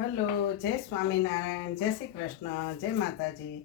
Hello, જય સ્વામિનારાયણ, જય શ્રી કૃષ્ણ, જય માતાજી.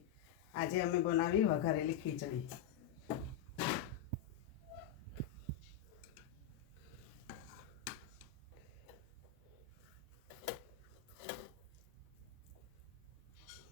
આજે અમે બનાવી વઘારેલી ખીચડી.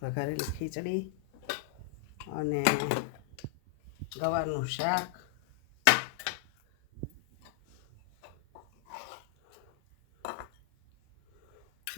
વઘારેલી ખીચડી અને ગવારનું શાક.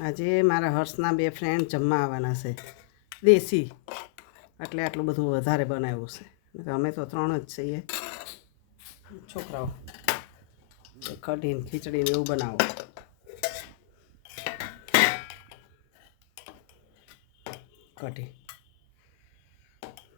આજે મારા હર્ષના બે ફ્રેન્ડ જમવા આવવાના છે, દેશી, એટલે આટલું બધું વધારે બનાવ્યું છે. અમે તો 3 જ છીએ છોકરાઓ. કઢીને ખીચડીને એવું બનાવો. કઢી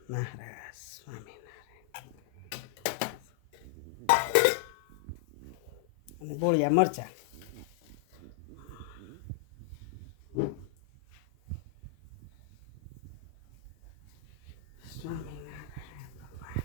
મહારાજ સ્વામિનારાયણ અને બોળિયા મરચાં. સ્વામિનારાયણ ભગવાન.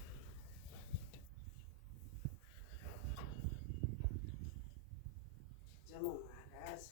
જમો મહારાજ,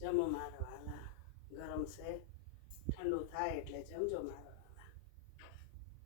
જમો મારા વાલા. ગરમ છે, ઠંડુ થાય એટલે જમજો મારા વાલા.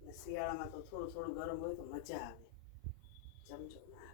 ને શિયાળામાં તો થોડું થોડું ગરમ હોય તો મજા આવે. જમજો મારા.